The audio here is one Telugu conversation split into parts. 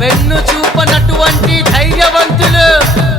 వెన్ను చూపనటువంటి ధైర్యవంతులు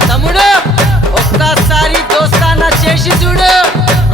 తమ్ముడు ఒక్కసారి దోస్తానా చేసి చూడు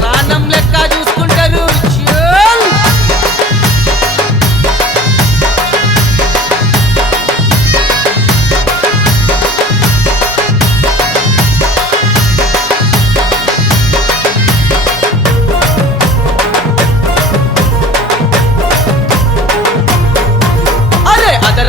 ప్రాణం లెక్క చూసుకుంటారు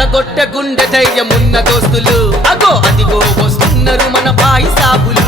కొట్ట గుండె ధైర్యమున్న దోస్తులు అగో అదిగో వస్తున్నారు మన బాయి సాబులు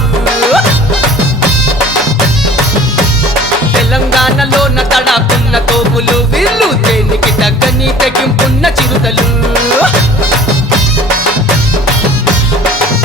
తెలంగాణలోన తడాకున్న తోపులు వీళ్ళు దేనికి తగ్గని తెగింపున్న చిరుతలు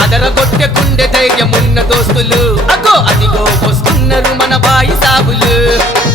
అదరగొట్టె గుండె ధైర్యమున్న దోస్తులు అగో అదిగో వస్తున్నారు మన బాయి సాబులు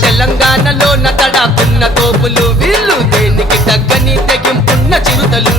తెలంగాణలోన తడాకున్న తోపులు వీళ్ళు దేనికి తగ్గని తెగింపున్న చిరుతలు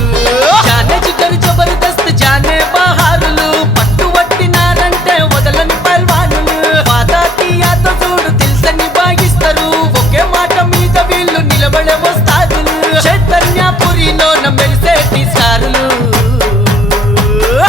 జానే జిగరు జబర్దస్త్ జానే బహారులు పట్టు పట్టినారంటే వదలని పల్వానులు పాదాతీయాతో చూడు తెలుసని బాగిస్తారు ఒకే మాట మీద వీళ్ళు నిలబడే వస్తాదులు చైతన్యపురిలోన మెరిసేటి సారులు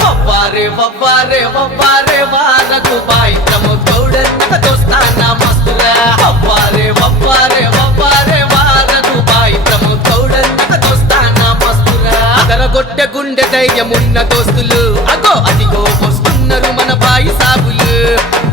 వవ్వారే వవ్వారే వవ్వారే వారకు బాయితము గౌడన్నక దోస్తానా మస్తురా వవ్వారే వవ్వారే వవ్వారే వారకు బాయితము గౌడన్నక దోస్తానా మస్తురా అదరగొట్టె గుండె ధైర్యమున్న దోస్తులు అగో అదిగో వస్తున్నారు మన బాయి సాబులు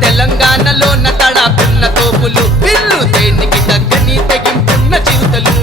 తెలంగాణలోన తడాకున్న తోపులు వీళ్ళు దేనికి తగ్గని తెగింపున్న చిరుతలు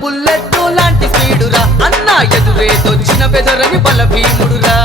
బుల్లెట్ లాంటి స్పీడురా అన్నా ఎదురేదొచ్చిన బెదరని బల భీముడురా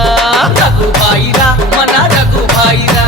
రఘుబాయిరా మన రఘుబాయిరా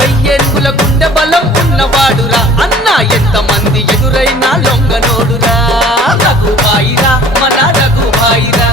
వెయ్యేనుగుల గుండె బలం ఉన్నవాడురా అన్నా ఎంతమంది ఎదురైనా లొంగనోడురా రఘుబాయిరా మన రఘుబాయిరా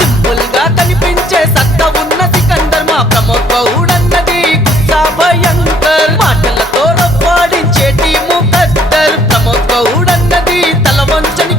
సింపుల్ గా కనిపించే సత్తా ఉన్న సికందర్ మా ప్రమోద్ గౌడన్నది గుస్సా భయంకర్ మాటలతో రప్పాడించేటి ముఖద్దర్ ప్రమోద్ గౌడన్నది తల వంచని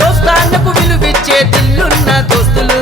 రోస్తానకు విలువిచ్చే దిల్లున్న దోస్తులు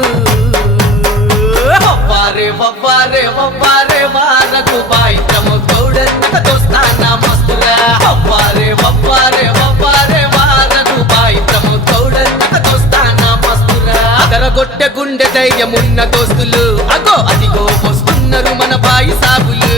వవ్వారే వవ్వారే వవ్వారే వారకు బాయితము గౌడన్నక దోస్తానా మస్తురా వవ్వారే వవ్వారే వవ్వారే వారకు బాయితము గౌడన్నక దోస్తానా మస్తురా అదరగొట్టె గుండె ధైర్యమున్న దోస్తులు అగో అదిగో వస్తున్నారు మన బాయి సాబులు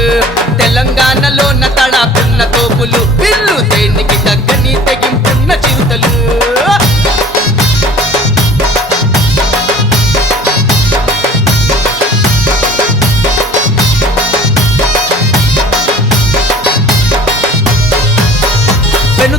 తెలంగాణలోన తడాకున్న తోపులు వీళ్ళు దేనికి తగ్గని తెగింపున్న చిరుతలు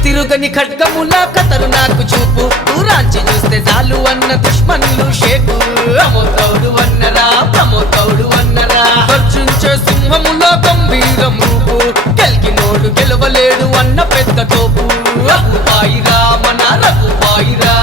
తిరుగని ఖడ్గముల కతరు నాకు చూపు దూరాంచి చూస్తే చాలు అన్న దుష్మన్లు షేకు ప్రమోదౌడు అన్నరా ప్రమోదౌడు అన్నరా గర్జించే సింహములో గంభీరం రూపు గెలికినోడు గెలవలేడు అన్న పెద్ద తోపు రఘుబాయిరా మన రఘుబాయిరా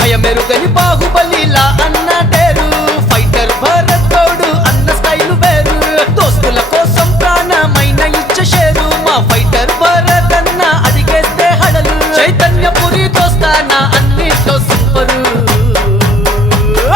భయమెరుగని బాహుబలిలా అన్న టేరు ఫైటర్ భరత్ గౌడు అన్న స్టైలు వేరు దోస్తుల కోసం ప్రాణమైన ఇచ్చ షేరు మా ఫైటర్ భరత్ అన్న అడిగేస్తే హడలు చైతన్యపురి దోస్తానా అన్నిట్లో సూపరు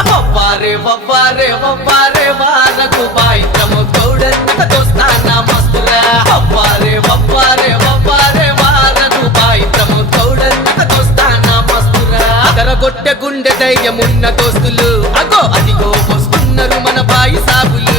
వవ్వారే వవ్వారే వవ్వారే వారకు బాయితము గౌడన్నక దోస్తానా మస్తురా వవ్వారే వవ్వారే వవ్వారే వారకు బాయితము గౌడన్నక దోస్తానా మస్తురా అదరగొట్టె గుండె ధైర్యమున్న దోస్తులు అగో అదిగో వస్తున్నారు మన బాయి సాబులు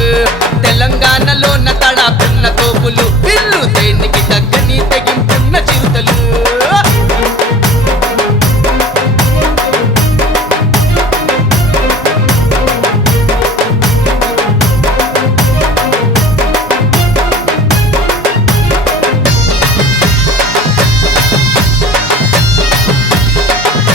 తెలంగాణలోన తడాకున్న తోపులు వీళ్ళు దేనికి తగ్గని తెగింపున్న చిరుతలు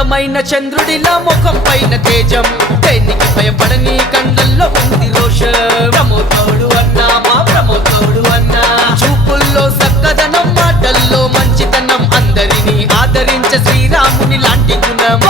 అందమైన చంద్రుడిలా ముఖం పైన తేజం దేనికి భయపడని కళ్ళల్లో ఉంది రోషం ప్రమోదౌడు అన్నా మా ప్రమోదౌడు అన్నా చూపుల్లో సక్కదనం మాటల్లో మంచితనం అందరినీ ఆదరించే శ్రీరాముని లాంటి గుణం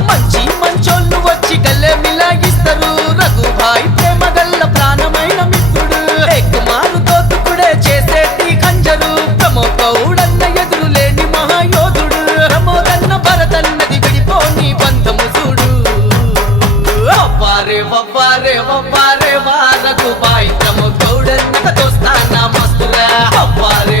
వవ్వారే వారకు బాయ్ ప్రమోదోడన్నక దోస్తానా మస్తురా వవ్వారే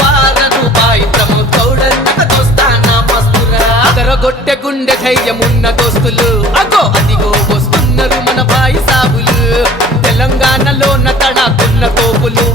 వారకు బాయ్ ప్రమోదోడన్నక దోస్తానా మస్తురా అదరగొట్టె గుండె ధైర్యమున్న దోస్తులు అగో అదిగో వస్తున్నారు మన బాయి సాబులు తెలంగాణలో తడాకున్న తోపులు